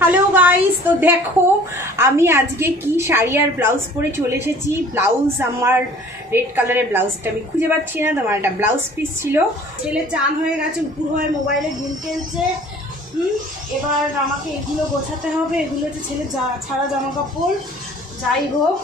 Hello guys, তো দেখো আমি আজকে কি শাড়ি আর ব্লাউজ পরে চলে এসেছি। ব্লাউজ আমার রেড কালারের ব্লাউজটা আমি খুঁজে পাচ্ছি না, তোমার একটা ব্লাউজ পিস ছিল। ছেলে চান হয়ে গেছে, উপর হয়ে মোবাইলে গেম খেলছে। এবার আমাকে এগুলো গোছাতে হবে। এগুলো হচ্ছে ছেলে ছাড়া জামা কাপড়। যাই হোক,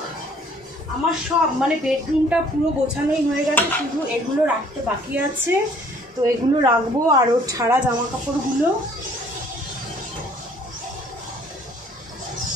আমার সব মানে বেডরুমটা পুরো গোছানোই হয়ে গেছে, শুধু এগুলো রাখতে বাকি আছে। তো এগুলো রাখবো, আর ওর ছাড়া জামা কাপড়গুলো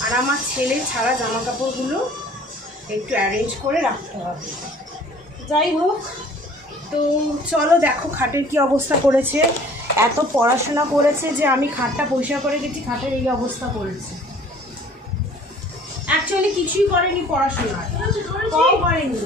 আর আমার ছেলে ছাড়া জামা কাপড়গুলো একটু অ্যারেঞ্জ করে রাখতে হবে। যাই হোক, তো চলো দেখো খাটের কি অবস্থা করেছে। এত পড়াশোনা করেছে যে আমি খাটটা পরিষ্কার করে গেছি, খাটের এই অবস্থা করেছে। অ্যাকচুয়ালি কিছুই করেনি, পড়াশোনা কম করেনি,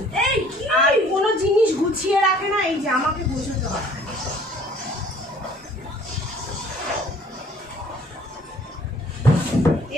আর কোনো জিনিস গুছিয়ে রাখে না। এই যে আমাকে গোছাতে হবে।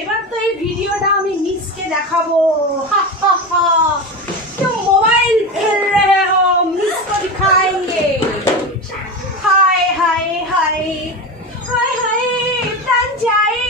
এবার তো এই ভিডিওটা আমি মিসকে দেখাবো। तुम मोबाइल खेल रहे हो, मिस को दिखाएंगे। हाय हाय हाय हाय हाय, प्राण जाए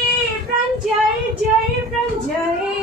प्राण जाए जाए प्राण जाए।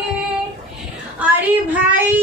अरे भाई,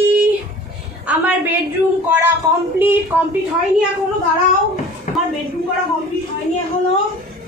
আমার বেডরুম করা কমপ্লিট হয়নি এখনো। দাঁড়াও, আমার বেডরুম করা কমপ্লিট হয়নি এখনো।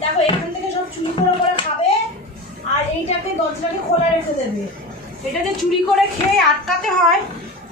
দেখো এখান থেকে সব চুরি করে খাবে, আর এইটাকে দরজাটাকে খোলা রেখে দেবে। এটা যে চুরি করে খেয়ে আটকাতে হয়,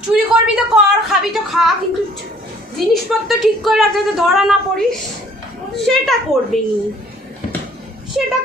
চুরি করবি তো কর, খাবি তো খা, কিন্তু জিনিসপত্র ঠিক করে রাখতে যাতে ধরা না পড়িস, সেটা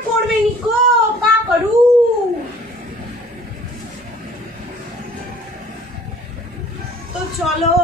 করবে নি কো কা করু। তো চলো,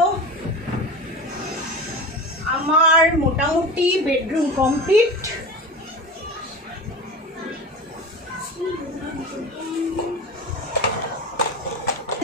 আমার মোটামুটি বেডরুম কমপ্লিট।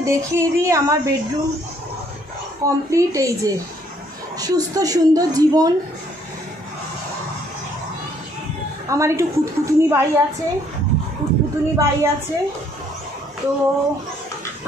দেখিয়ে দিই আমার বেডরুম কমপ্লিট। এই যে সুস্থ সুন্দর জীবন। আমার একটু খুঁতখুতুনি বাই আছে, তো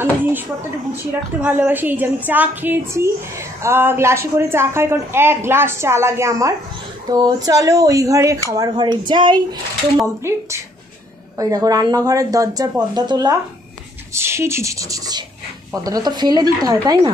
আমি জিনিসপত্রটা গুছিয়ে রাখতে ভালোবাসি। এই যে আমি চা খেয়েছি, গ্লাসে করে চা খাই, কারণ এক গ্লাস চা লাগে আমার। তো চলো ওই ঘরে, খাবার ঘরে যাই। তো কমপ্লিট। ওই দেখো রান্নাঘরের দরজার পর্দা তোলা। ছি, পর্দাটা তো ফেলে দিতে হয়, তাই না?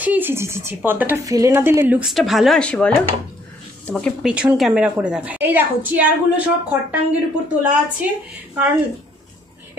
ছি, পর্দাটা ফেলে না দিলে লুকসটা ভালো আসে বলো? তোমাকে পেছন ক্যামেরা করে দেখায়। এই দেখো চেয়ারগুলো সব খট্টাঙ্গের উপর তোলা আছে, কারণ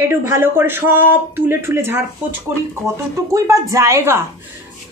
একটু ভালো করে সব তুলে ঝাড়পোছ করি। কতটুকুই বা জায়গা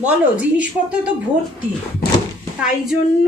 বলো, জিনিসপত্র তো ভর্তি, তাই জন্য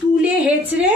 তুলে হেঁচড়ে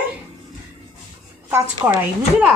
কাজ করাই, বুঝলা?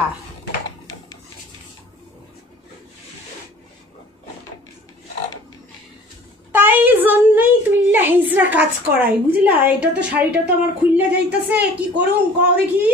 তাই জন্যই তুইলা হেঁচড়া কাজ করাই, বুঝলা? এটা তো শাড়িটা তো আমার খুললা যাইতেছে, কি করুম কও দেখি,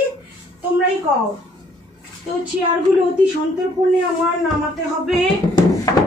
তোমরাই কও। তো চেয়ারগুলো অতি সন্তর্পণে আমার নামাতে হবে।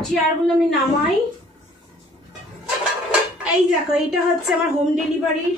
চেয়ারগুলো আমি নামাই। এই দেখো, এইটা হচ্ছে আমার হোম ডেলিভারির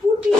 পুটি।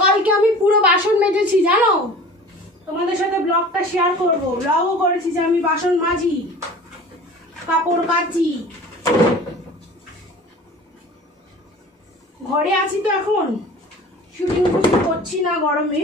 কালকে আমি পুরো বাসন মেজেছি জানো, তোমাদের সাথে ব্লগটা শেয়ার করবো। ব্লগও করেছি যে আমি বাসন মাজি, কাপড় কাচি। ঘরে আছি তো এখন, শুটিং করছি না গরমে।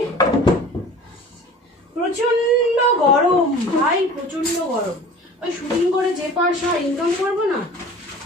প্রচন্ড গরম ভাই, প্রচন্ড গরম। ওই শুটিং করে যে পয়সা ইনকাম করবো না,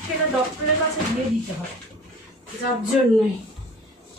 সেটা ডক্টরের কাছে দিয়ে দিতে হয়, যার জন্যই।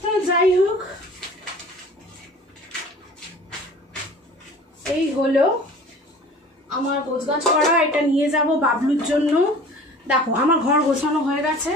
তো যাই হোক, এই হলো আমার গোছগাছ করা। এটা নিয়ে যাব বাবলুর জন্য। দেখো আমার ঘর গোছানো হয়ে গেছে,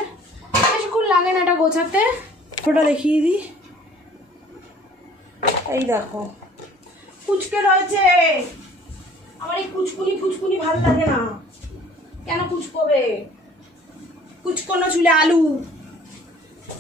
বেশিক্ষণ লাগে না এটা গোছাতে। ওটা দেখিয়ে দিই। এই দেখো কুচকে রয়েছে। আমার এই কুচকুনি ভাল লাগে না। কেন কুচকোবে? কুচকোনো চুলে আলু।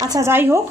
আচ্ছা যাই হোক,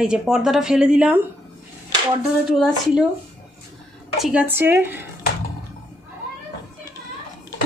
এই যে পর্দাটা ফেলে দিলাম, পর্দাটা তোলা ছিল, ঠিক আছে।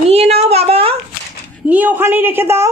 নিয়ে নাও বাবা, নিয়ে ওখানেই রেখে দাও।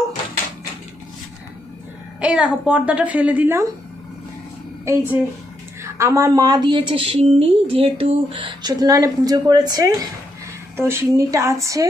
এই দেখো পর্দাটা ফেলে দিলাম। এই যে আমার মা দিয়েছে সিন্নি, যেহেতু সত্যনারায়ণে পুজো করেছে তো সিন্নিটা আছে।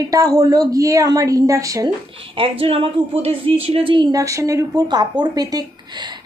এটা হলো গিয়ে আমার ইন্ডাকশান। একজন আমাকে উপদেশ দিয়েছিল যে ইন্ডাকশানের উপর কাপড় পেতে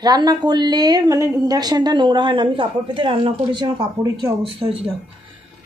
রান্না করলে মানে ইন্ডাকশানটা নোংরা হয় না। আমি কাপড় পেতে রান্না করেছি, আমার কাপড়ের কী অবস্থা হয়েছিল,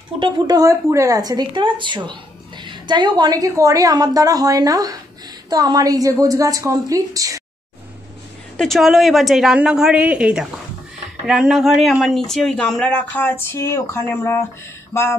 ফুটো ফুটো হয়ে পুড়ে গেছে, দেখতে পাচ্ছ। যাই হোক, অনেকে করে, আমার দ্বারা হয় না। তো আমার এই যে গোছগাছ কমপ্লিট। তো চলো এবার যাই রান্নাঘরে। এই দেখো রান্নাঘরে আমার নিচে ওই গামলা রাখা আছে, ওখানে আমরা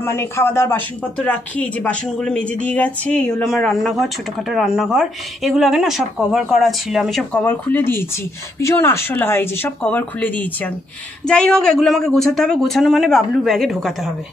মানে খাওয়া দাওয়ার বাসনপত্র রাখি। এই যে বাসনগুলো মেজে দিয়ে গেছে। এই হলো আমার রান্নাঘর, ছোটোখাটো রান্নাঘর। এগুলো আগে না সব কভার করা ছিল, আমি সব কভার খুলে দিয়েছি। ভীষণ আসলে হয় যে সব কভার খুলে দিয়েছি আমি। যাই হোক, এগুলো আমাকে গোছাতে হবে, গোছানো মানে বাবলুর ব্যাগে ঢোকাতে হবে।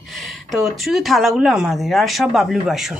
তো শুধু থালাগুলো আমাদের, আর সব বাবলুর বাসন।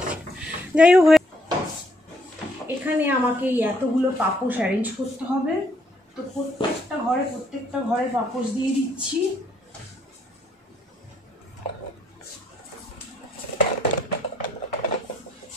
যাই হোক, এখানে আমাকে এতগুলো পাপোশ অ্যারেঞ্জ করতে হবে। তো প্রত্যেকটা ঘরে পাপোশ দিয়ে দিচ্ছি।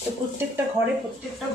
তো প্রত্যেকটা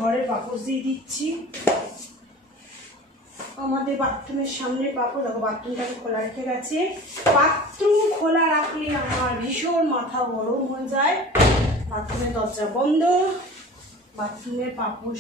ঘরে পাপোশ দিয়ে দিচ্ছি। আমাদের বাথরুমের সামনে পাপোশ, দেখো বাথরুমটাকে খোলা রেখে গেছে। বাথরুম খোলা রাখলে আমার ভীষণ মাথা গরম হয়ে যায়। বাথরুমের দরজা বন্ধ, বাথরুমের পাপোশ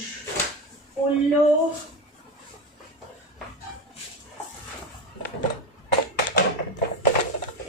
পড়লো।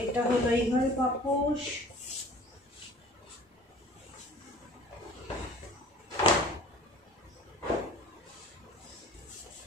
এটা হলো এই ঘরে পাপোশ।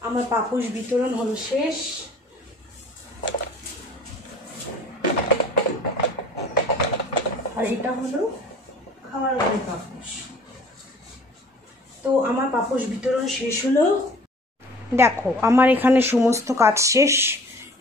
আমার পাপোশ বিতরণ হলো শেষ। আর এটা হলো খাওয়ার ঘরে পাপোশ। তো আমার পাপোশ বিতরণ শেষ হলো। দেখো আমার এখানে সমস্ত কাজ শেষ।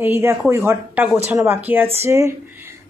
এই দেখো ওই ঘরটা গোছানো বাকি আছে।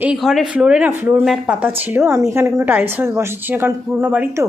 এই ঘরে ফ্লোরে না ফ্লোর ম্যাট পাতা ছিল, আমি এখানে কোনো টাইলস ফাইলস বসাচ্ছি না, কারণ পুরনো বাড়ি তো,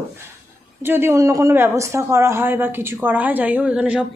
যদি অন্য কোনো ব্যবস্থা করা হয় বা কিছু করা হয়। যাই হোক,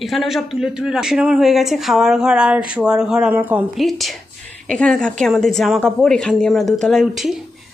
এখানেও সব তুলে রাখি। আমার হয়ে গেছে খাওয়ার ঘর আর শোয়ার ঘর আমার কমপ্লিট। এখানে থাকে আমাদের জামা কাপড়, এখান দিয়ে আমরা দোতলায় উঠি।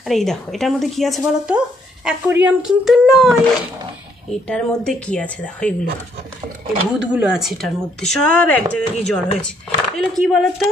আর এই দেখো এটার মধ্যে কী আছে বলো তো? অ্যাকোরিয়াম কিন্তু নয়, এটার মধ্যে কি আছে দেখো, এগুলো এই ভূতগুলো আছে এটার মধ্যে, সব এক জায়গায় গিয়ে জড় হয়েছে। এগুলো কী বলো তো?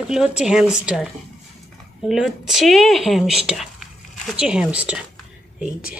এগুলো হচ্ছে হ্যামস্টার, এগুলো হচ্ছে হ্যামস্টার। এই যে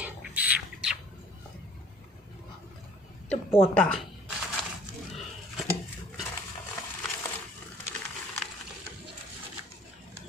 তো পতা,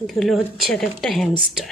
এগুলো হচ্ছে এক একটা হ্যামস্টার।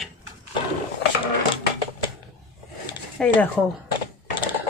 এই দেখো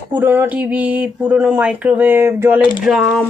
পুরনো টিভি, পুরনো মাইক্রোওয়েভ, জলের ড্রাম।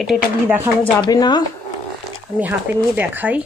এটা দিয়ে দেখানো যাবে না, আমি হাতে নিয়ে দেখাই।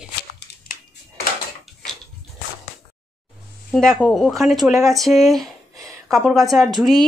দেখো ওখানে চলে গেছে কাপড় কাচার ঝুড়ি।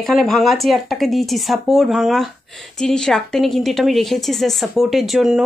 এখানে ভাঙা চেয়ারটাকে দিয়েছি সাপোর্ট, ভাঙা জিনিস রাখতে নেই, কিন্তু এটা আমি রেখেছি সে সাপোর্টের জন্য।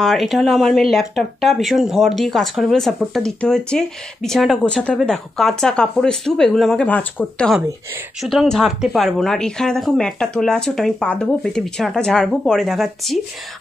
আর এটা হলো আমার মেয়ের ল্যাপটপটা, ভীষণ ভর দিয়ে কাজ করে বলে সাপোর্টটা দিতে হচ্ছে। বিছানাটা গোছাতে হবে, দেখো কাঁচা কাপড়ের স্তূপ, এগুলো আমাকে ভাঁজ করতে হবে, সুতরাং ঝাড়তে পারবো না। আর এখানে দেখো ম্যাটটা তোলা আছে, ওটা আমি পা দেবো, পেতে বিছানাটা ঝাড়বো, পরে দেখাচ্ছি।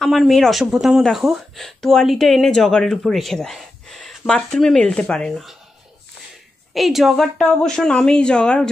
আমার মেয়ের অসভ্যতামও দেখো, তোয়ালিটা এনে জগারের উপর রেখে দেয়, বাথরুমে মেলতে পারে না। এই জগারটা অবশ্য নামেই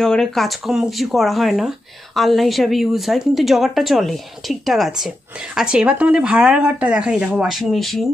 জগারের কাজকর্ম কিছু করা হয় না, আলনা হিসাবে ইউজ হয়, কিন্তু জগারটা চলে, ঠিকঠাক আছে। আচ্ছা এবার তোমাদের ভাড়ার ঘরটা দেখাই। দেখো ওয়াশিং মেশিন,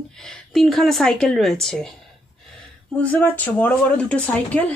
3খানা সাইকেল রয়েছে, বুঝতে পারছো, বড় বড় 2টো সাইকেল,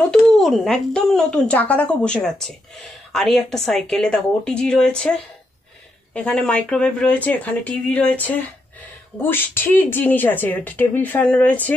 নতুন একদম নতুন, চাকা দেখো বসে গেছে। আর এই একটা সাইকেলে দেখো ওটিজি রয়েছে, এখানে মাইক্রোওয়েভ রয়েছে, এখানে টিভি রয়েছে, গোষ্ঠীর জিনিস আছে, টেবিল ফ্যান রয়েছে,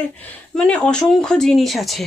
মানে অসংখ্য জিনিস আছে।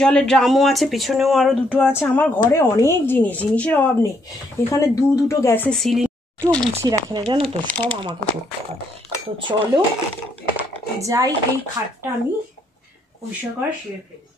জলের ড্রামও আছে, পিছনেও আরও 2টো আছে। আমার ঘরে অনেক জিনিসের অভাব নেই। এখানে 2 গ্যাসের সিলিন্ডার গুছিয়ে রাখি না, জানো তো, সব আমাকে করতে হবে। তো চলো যাই, এই খাটটা আমি পরিষ্কার করে শুয়ে ফেলি।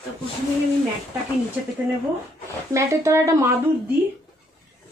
তো প্রথমে আমি ম্যাটটাকে নিচে পেতে নেব। ম্যাটের তলায় একটা মাদুর দিই,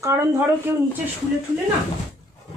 কারণ ধরো কেউ নিচে শুলে না,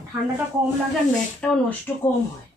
ঠান্ডাটা কম লাগে আর ম্যাটটাও নষ্ট কম হয়।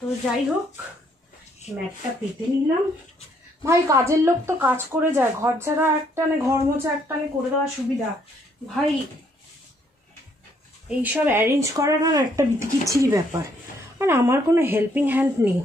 তো যাই হোক, ম্যাটটা পেতে নিলাম। ভাই কাজের লোক তো কাজ করে যায়, ঘর ছাড়া একটানে, ঘর মোছা একটানে করে দেওয়ার সুবিধা। ভাই এইসব অ্যারেঞ্জ করা না একটা বিতিকিচ্ছিরি ব্যাপার, আর আমার কোনো হেল্পিং হ্যান্ড নেই।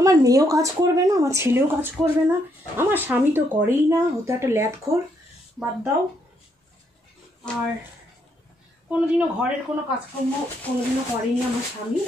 আমার মেয়েও কাজ করবে না, আমার ছেলেও কাজ করবে না, আমার স্বামী তো করেই না, ও তো একটা ল্যাদখোর, বাদ দাও। আর কোনোদিনও ঘরের কোনো কাজকর্ম কোনোদিনও করেনি আমার স্বামী,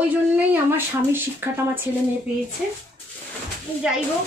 ওই জন্যই আমার স্বামীর শিক্ষাটা আমার ছেলে মেয়ে পেয়েছে। যাই হোক,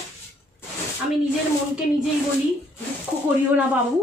আমি নিজের মনকে নিজেই বলি, দুঃখ করিও না বাবু,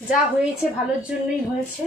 যা হয়েছে ভালোর জন্যই হয়েছে,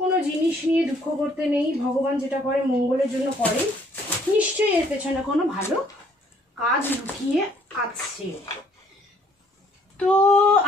কোনো জিনিস নিয়ে দুঃখ করতে নেই। ভগবান যেটা করে মঙ্গলের জন্য করে, নিশ্চয়ই এর পেছনে কোনো ভালো কাজ লুকিয়ে আছে। তো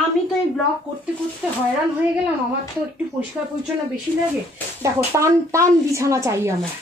আমি তো এই ব্লগ করতে করতে হয়রান হয়ে গেলাম, আমার তো একটু পরিষ্কার পরিচ্ছন্ন বেশি লাগে। দেখো টান টান বিছানা চাই আমার।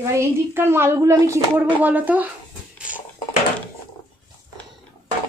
এবার এই দিককার মালগুলো আমি কি করব বলো তো,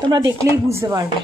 তোমরা দেখলেই বুঝতে পারবে।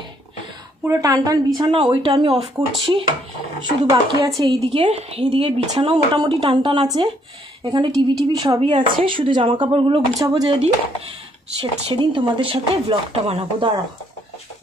পুরো টান টান বিছানা, ওইটা আমি অফ করছি, শুধু বাকি আছে এইদিকে বিছানাও মোটামুটি টান টান আছে, এখানে টিভি সবই আছে, শুধু জামা কাপড়গুলো গুছাবো যেদিন, সেদিন তোমাদের সাথে ব্লগটা বানাবো। দাঁড়াও,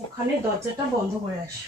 ওখানে দরজাটা বন্ধ করে আসি।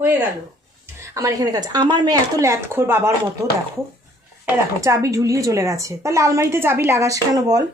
হয়ে গেল আমার এখানে কাজ। আমার মেয়ে এত ল্যাদখোর বাবার মতো, দেখো দেখো চাবি ঝুলিয়ে চলে গেছে, তাহলে আলমারিতে চাবি লাগাস কেন বল?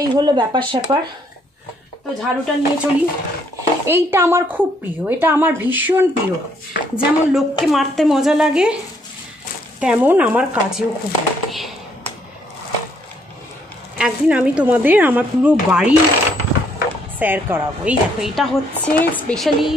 এই হলো ব্যাপার স্যাপার। তো ঝাড়ুটা নিয়ে চলি। এইটা আমার খুব প্রিয়, এটা আমার ভীষণ প্রিয়। যেমন লোককে মারতে মজা লাগে, তেমন আমার কাজেও খুব লাগে। একদিন আমি তোমাদের আমার পুরো বাড়ি শেয়ার করাবো। এই দেখো, এটা হচ্ছে স্পেশালি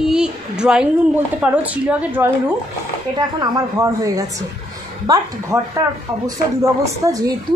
ড্রয়িং রুম বলতে পারো, ছিল আগে ড্রয়িং রুম, এটা এখন আমার ঘর হয়ে গেছে। বাট ঘরটার অবস্থা দুরবস্থা, যেহেতু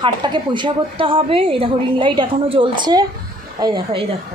খাটটাকে পয়সা করতে হবে। এই দেখো রিং লাইট এখনও জ্বলছে, এই দেখো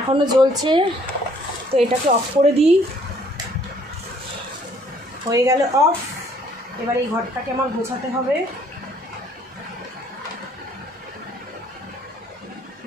এখনও জ্বলছে। তো এটাকে অফ করে দিই, হয়ে গেল অফ। এবার এই ঘরটাকে আমার গোছাতে হবে।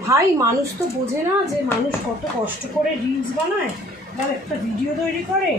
ভাই মানুষ তো বোঝে না যে মানুষ কত কষ্ট করে রিলস বানায় বা একটা ভিডিও তৈরি করে।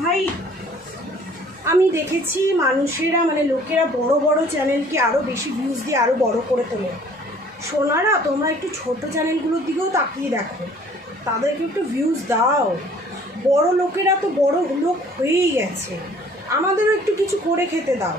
ভাই আমি দেখেছি মানুষেরা মানে লোকেরা বড় বড় চ্যানেলকে আরও বেশি ভিউজ দিয়ে আরও বড় করে তোলে। সোনারা তোমরা একটু ছোট চ্যানেলগুলোর দিকেও তাকিয়ে দেখো, তাদেরকে একটু ভিউজ দাও। বড় লোকেরা তো বড় লোক হয়েই গেছে, আমাদেরও একটু কিছু করে খেতে দাও।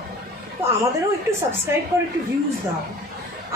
তো আমাদেরও একটু সাবস্ক্রাইব করে একটু ভিউজ দাও।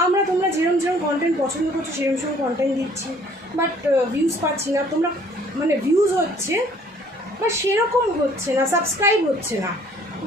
আমরা তোমরা যেরকম কন্টেন্ট পছন্দ করছো সেরকম কন্টেন্ট দিচ্ছি, বাট ভিউজ পাচ্ছি না। তোমরা মানে ভিউজ হচ্ছে বা সেরকম হচ্ছে না, সাবস্ক্রাইব হচ্ছে না।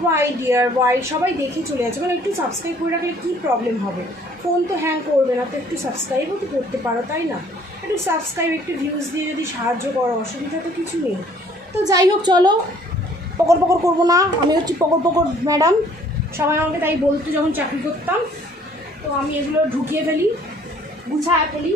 ওয়াই ডিয়ার ওয়াই, সবাই দেখে চলে যাচ্ছে। মানে একটু সাবস্ক্রাইব করে রাখলে কী প্রবলেম হবে? ফোন তো হ্যাং করবে না, তো একটু সাবস্ক্রাইবও তো করতে পারো, তাই না? একটু সাবস্ক্রাইব একটু ভিউজ দিয়ে যদি সাহায্য করো, অসুবিধা তো কিছু নেই। তো যাই হোক, চলো পকর করবো না, আমি হচ্ছি পকর ম্যাডাম, সবাই আমাকে তাই বলতো যখন চাকরি করতাম। তো আমি এগুলো ঢুকিয়ে ফেলি, গুছায় ফেলি,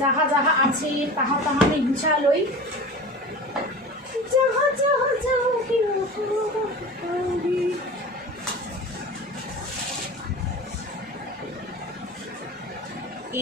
যাহা যাহা আছে তাহা আমি গুছা লই।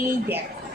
এই দেখো,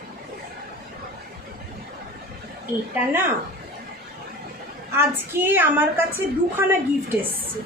এটা না আজকে আমার কাছে দুখানা গিফট এসছে,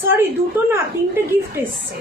সরি দুটো না, তিনটে গিফট এসছে।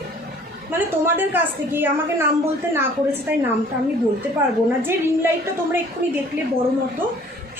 মানে তোমাদের কাছ থেকে, আমাকে নাম বলতে না করেছে তাই নামটা আমি বলতে পারবো না। যে রিং লাইটটা তোমরা এক্ষুনি দেখলে বড় মতো,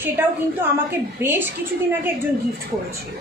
সেটাও কিন্তু আমাকে বেশ কিছুদিন আগে একজন গিফট করেছিল।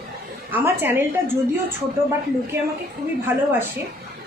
আমার চ্যানেলটা যদিও ছোট, বাট লোকে আমাকে খুবই ভালোবাসে,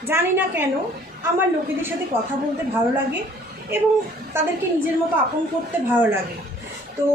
জানি না কেন। আমার লোকেদের সাথে কথা বলতে ভালো লাগে এবং তাদেরকে নিজের মতো আপন করতে ভালো লাগে। তো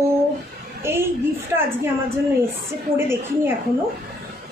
এই গিফটটা আজকে আমার জন্য এসছে, পড়ে দেখিনি এখনও।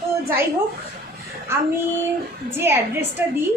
তো যাই হোক, আমি যে অ্যাড্রেসটা দিই,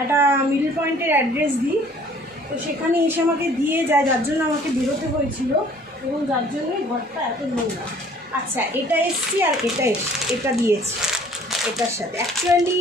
একটা মিডল পয়েন্টের অ্যাড্রেস দিই, তো সেখানে এসে আমাকে দিয়ে যায়, যার জন্য আমাকে বেরোতে হয়েছিল এবং যার জন্যই ঘরটা এত নোংরা। আচ্ছা, এটা এসছি আর এটা দিয়েছি এটার সাথে, অ্যাকচুয়ালি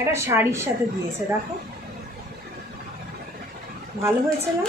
একটা শাড়ির সাথে দিয়েছে, দেখো ভালো হয়েছে না?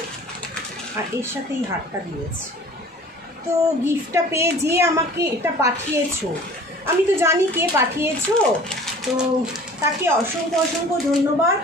আর এর সাথে এই হারটা দিয়েছে। তো গিফটটা পেয়ে যে আমাকে এটা পাঠিয়েছো, আমি তো জানি কে পাঠিয়েছো, তো তাকে অসংখ্য ধন্যবাদ,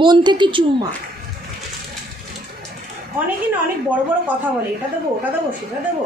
মন থেকে চুম্মা। অনেকে না অনেক বড় বড় কথা বলে, এটা দেবো ওটা দেবো সেটা দেবো,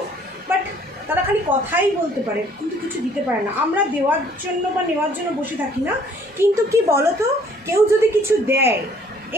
বাট তারা খালি কথাই বলতে পারে কিন্তু কিছু দিতে পারে না। আমরা দেওয়ার জন্য বা নেওয়ার জন্য বসে থাকি না, কিন্তু কি বলো তো, কেউ যদি কিছু দেয়,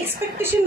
এক্সপেকটেশন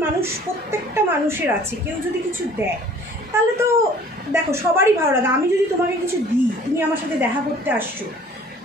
প্রত্যেকটা মানুষের আছে, কেউ যদি কিছু দেয় তাহলে তো দেখো সবারই ভালো লাগে। আমি যদি তোমাকে কিছু দিই, তুমি আমার সাথে দেখা করতে আসছো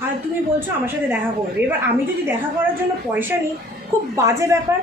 আর তুমি বলছো আমার সাথে দেখা করবে, এবার আমি যদি দেখা করার জন্য পয়সা নিই, খুব বাজে ব্যাপার।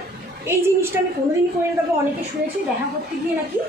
এই জিনিসটা আমি কোনোদিনই করি না। তবে অনেকে শুনেছি দেখা করতে গিয়ে নাকি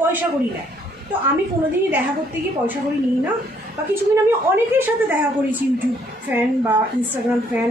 পয়সা করি নেয়, তো আমি কোনোদিনই দেখা করতে গিয়ে পয়সা করি নিই না। বা কিছুদিন আমি অনেকের সাথে দেখা করেছি, ইউটিউব ফ্যান বা ইনস্টাগ্রাম ফ্যান,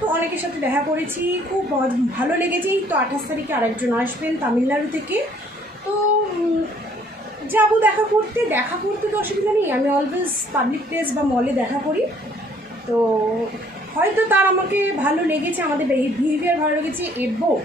তো অনেকের সাথে দেখা করেছি, খুব ভালো লেগেছে। তো 28 তারিখে আরেকজন আসবেন তামিলনাড়ু থেকে, তো যাবো দেখা করতে তো অসুবিধা নেই। আমি অলওয়েজ পাবলিক প্লেস বা মলে দেখা করি, তো হয়তো তার আমাকে ভালো লেগেছে, আমাদের বিহেভিয়ার ভালো লেগেছে। এবং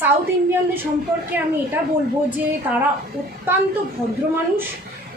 সাউথ ইন্ডিয়ানদের সম্পর্কে আমি এটা বলবো যে তারা অত্যন্ত ভদ্র মানুষ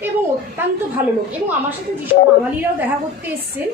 এবং অত্যন্ত ভালো লোক। এবং আমার সাথে যেসব বাঙালিরাও দেখা করতে এসছেন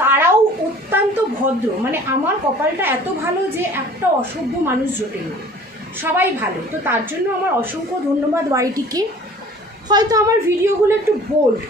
তারাও অত্যন্ত ভদ্র। মানে আমার কপালটা এত ভালো যে একটা অসভ্য মানুষ জোটে না, সবাই ভালো। তো তার জন্য আমার অসংখ্য ধন্যবাদ ওয়াইটিকে। হয়তো আমার ভিডিওগুলো একটু বোল্ড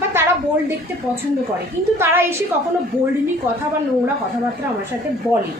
বা তারা বোল্ড দেখতে পছন্দ করে, কিন্তু তারা এসে কখনো বোল্ডলি কথা বা নোংরা কথাবার্তা আমার সাথে বলে।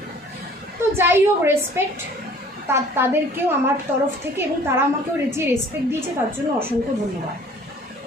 তো যাই হোক, রেসপেক্ট তাদেরকেও আমার তরফ থেকে, এবং তারা আমাকেও যে রেসপেক্ট দিয়েছে তার জন্য অসংখ্য ধন্যবাদ।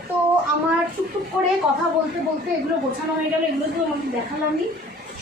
তো আমার টুকটুক করে কথা বলতে বলতে এগুলো গোছানো হয়ে গেল। এগুলো তো আমাকে দেখালামই,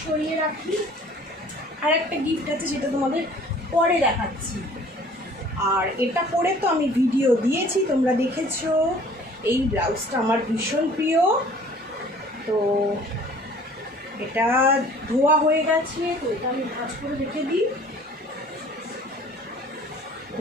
সরিয়ে রাখি। আর একটা গিফট আছে, সেটা তোমাদের পরে দেখাচ্ছি। আর এটা পরে তো আমি ভিডিও দিয়েছি, তোমরা দেখেছো। এই ব্লাউজটা আমার ভীষণ প্রিয়, তো এটা ধোয়া হয়ে গেছে, তো এটা আমি ভাঁজ করে রেখে দিই।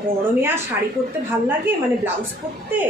গরমে আর শাড়ি পরতে ভাল লাগে, মানে ব্লাউজ পরতে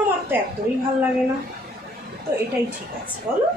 আমার তো একদমই ভাল লাগে না, তো এটাই ঠিক আছে বলো।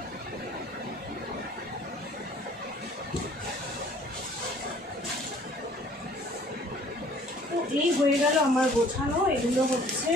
তো এই হয়ে গেল আমার গোছানো। এগুলো হচ্ছে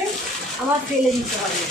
আমার ফেলে দিতে হবে,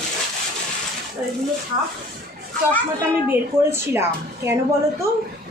তো এগুলো থাক। চশমাটা আমি বের করেছিলাম কেন বলো তো,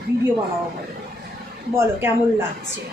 ভিডিও বানাবো বলে। বলো কেমন লাগছে,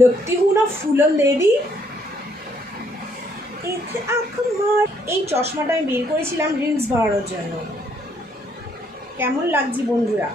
लगती हूँ ना फूलन देवी। এই চশমাটা আমি বের করেছিলাম রিলস বানানোর জন্য। কেমন লাগছে বন্ধুরা,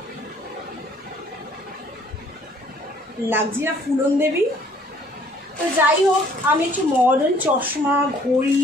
লাগছে না ফুলন দেবী? তো যাই হোক, আমি একটু মডার্ন চশমা ঘড়ি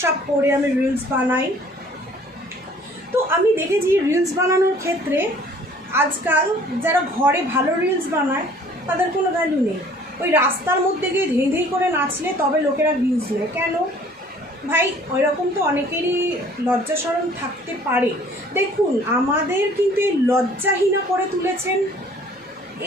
সব পরে আমি রিলস বানাই। তো আমি দেখেছি রিলস বানানোর ক্ষেত্রে আজকাল যারা ঘরে ভালো রিলস বানায় তাদের কোনো ভ্যালু নেই। ওই রাস্তার মধ্যে গিয়ে ধেই ধেই করে নাচলে তবে লোকেরা ভিউজ নেয়। কেন ভাই, ওইরকম তো অনেকেরই লজ্জা শরম থাকতে পারে। দেখুন, আমাদের কিন্তু এই লজ্জাহীনা করে তুলেছেন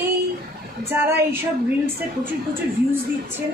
এই যারা এইসব রিলসে প্রচুর প্রচুর ভিউজ দিচ্ছেন,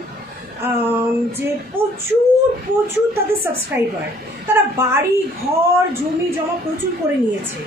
যে প্রচুর প্রচুর তাদের সাবস্ক্রাইবার, তারা বাড়ি ঘর জমি জমা প্রচুর করে নিয়েছে,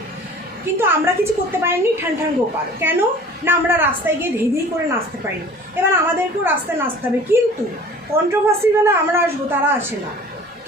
কিন্তু আমরা কিছু করতে পারিনি। ঠান গোপাল কেন না, আমরা রাস্তায় গিয়ে ধেই ধেই করে নাচতে পারিনি। এবার আমাদেরকেও রাস্তায় নাচতে হবে, কিন্তু কন্ট্রোভার্সি বেলা আমরা আসবো, তারা আসে না।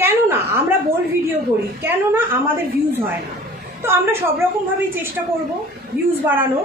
কেন না, আমরা বোল্ড ভিডিও করি, কেন না আমাদের ভিউজ হয় না। তো আমরা সব রকমভাবেই চেষ্টা করব ভিউজ বাড়ানো।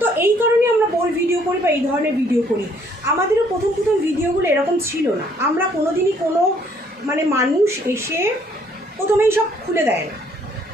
তো এই কারণে আমরা বোল্ড ভিডিও করি বা এই ধরনের ভিডিও করি। আমাদেরও প্রথম ভিডিওগুলো এরকম ছিল না। আমরা কোনোদিনই কোনো মানুষ এসে প্রথমেই সব খুলে দেয় না।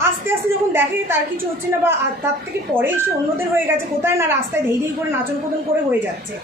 আস্তে আস্তে যখন দেখে তার কিছু হচ্ছে না বা তার থেকে পরে এসে অন্যদের হয়ে গেছে, কোথায় না রাস্তায় ধেই ধেই করে নাচন কোদন করে হয়ে যাচ্ছে।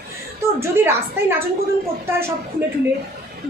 তো যদি রাস্তায় নাচন কোদন করতে হয় সব খুলে টুলে,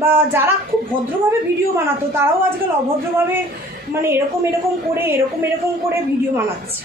বা যারা খুব ভদ্রভাবে ভিডিও বানাতো তারাও আজকাল অভদ্রভাবে এরকম করে ভিডিও বানাচ্ছে।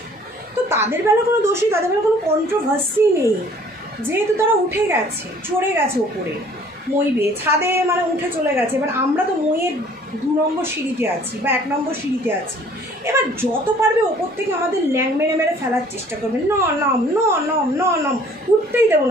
তো তাদের বেলা কোনো দোষী, তাদের বেলা কোনো কন্ট্রোভার্সি নেই, যেহেতু তারা উঠে গেছে, চড়ে গেছে ওপরে মই বেয়ে, ছাদে উঠে চলে গেছে। এবার আমরা তো মইয়ের 2 নম্বর সিঁড়িতে আছি বা 1 নম্বর সিঁড়িতে আছি। এবার যত পারবে ওপর থেকে আমাদের ল্যাং মেরে মেরে ফেলার চেষ্টা করবে। নম উঠতেই দেবো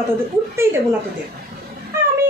না তোদের। আমি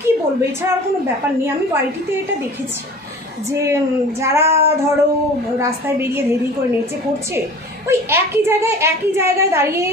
কি বলবো, এছাড়া আর কোনো ব্যাপার নেই। আমি ওয়াইটিতে এটা দেখেছি যে যারা ধরো রাস্তায় বেরিয়ে ধেই করে নেচে করছে, ওই একই জায়গায় দাঁড়িয়ে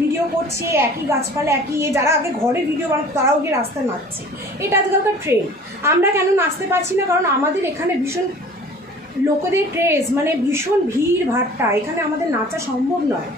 ভিডিও করছে, একই গাছপালা একই যারা আগে ঘরে ভিডিও বানাতো তারাও গিয়ে রাস্তায় নাচছে। এটা আজকালকার ট্রেন্ড। আমরা কেন নাচতে পারছি না? কারণ আমাদের এখানে ভীষণ লোকেদের ক্রেজ, ভীষণ ভিড় ভাট্টা, এখানে আমাদের নাচা সম্ভব নয়।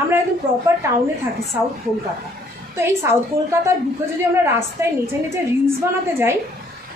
আমরা একদম প্রপার টাউনে থাকি, সাউথ কলকাতা। তো এই সাউথ কলকাতার বুকে যদি আমরা রাস্তায় নেচে নেচে রিলস বানাতে যাই,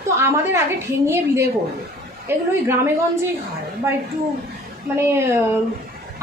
তো আমাদের আগে ঠেঙিয়ে বিদে করবে। এগুলো ওই গ্রামেগঞ্জেই হয় বা একটু মানে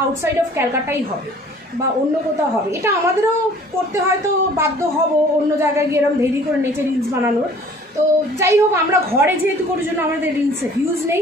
আউটসাইড অফ ক্যালকাটাই হবে বা অন্য কোথাও হবে। এটা আমাদেরও করতে হয়তো বাধ্য হব অন্য জায়গায় গিয়ে এরকম দেরি করে নেচে রিলস বানানোর। তো যাই হোক, আমরা ঘরে যেহেতু করি জন্য আমাদের রিলসে ভিউজ নেই।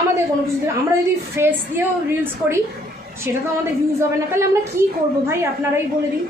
আমাদের কোনো কিছু আমরা যদি ফেস দিয়েও রিলস করি সেটা তো আমাদের ভিউজ হবে না, তাহলে আমরা কী করবো ভাই আপনারাই বলে দিন।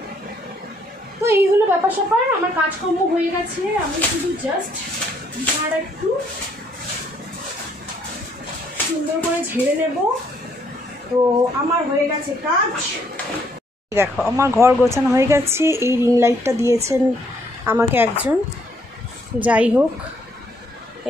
তো এই হলো ব্যাপার স্যাপার। আমার কাজকর্ম হয়ে গেছে, আমি শুধু জাস্ট বিছানাটা একটু সুন্দর করে ঝেড়ে নেব। তো আমার হয়ে গেছে কাজ। দেখো আমার ঘর গোছানো হয়ে গেছে। এই রিং লাইটটা দিয়েছেন আমাকে একজন। যাই হোক,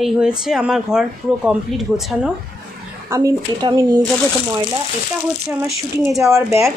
এই হয়েছে আমার ঘর পুরো কমপ্লিট গোছানো। এটা আমি নিয়ে যাবো, এটা ময়লা। এটা হচ্ছে আমার শুটিংয়ে যাওয়ার ব্যাগ,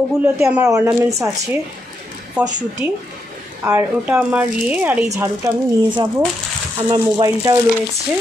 ওগুলোতে আমার অর্নামেন্টস আছে ফর শুটিং। আর ওটা আমার আর এই ঝাড়ুটা আমি নিয়ে যাব। আমার মোবাইলটাও রয়েছে।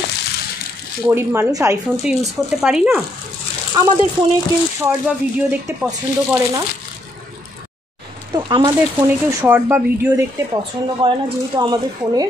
গরিব মানুষ, আইফোন তো ইউজ করতে পারি না। আমাদের ফোনে কেউ শর্ট বা ভিডিও দেখতে পছন্দ করে না, যেহেতু আমাদের ফোনের,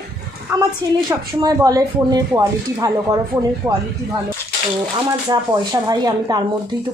আমার ছেলে সবসময় বলে ফোনের কোয়ালিটি ভালো করো, ফোনের কোয়ালিটি ভালো। তো আমার যা পয়সা ভাই, আমি তার মধ্যেই তো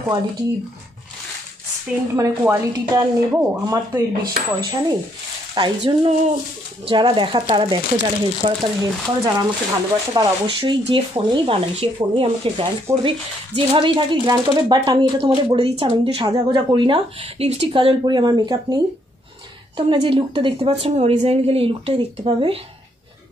কোয়ালিটিটা নেব। আমার তো এর বেশি পয়সা নেই, তাই জন্য যারা দেখার তারা দেখো, যারা হেল্প করো তারা হেল্প করো, যারা আমাকে ভালোবাসে তারা অবশ্যই যে ফোনেই বানায় সে ফোনেই আমাকে গ্র্যান্ড করবে, যেভাবেই থাকি গ্র্যান্ড করবে। বাট আমি এটা তোমাদের বলে দিচ্ছি, আমি কিন্তু সাজাগোজা করি না, লিপস্টিক কাজল পরি, আমার মেকআপ নেই। তোমরা যে লুকটা দেখতে পাচ্ছ আমি অরিজিনাল গেলে এই লুকটাই দেখতে পাবে,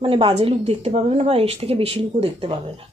মানে বাজে লুক দেখতে পাবে না বা এর থেকে বেশি লুকও দেখতে পাবে না।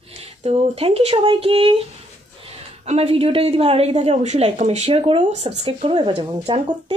তো থ্যাংক ইউ সবাইকে। আমার ভিডিওটা যদি ভালো লেগে থাকে অবশ্যই লাইক কমেন্ট শেয়ার করো, সাবস্ক্রাইব করো। এবার যাবো চান করতে।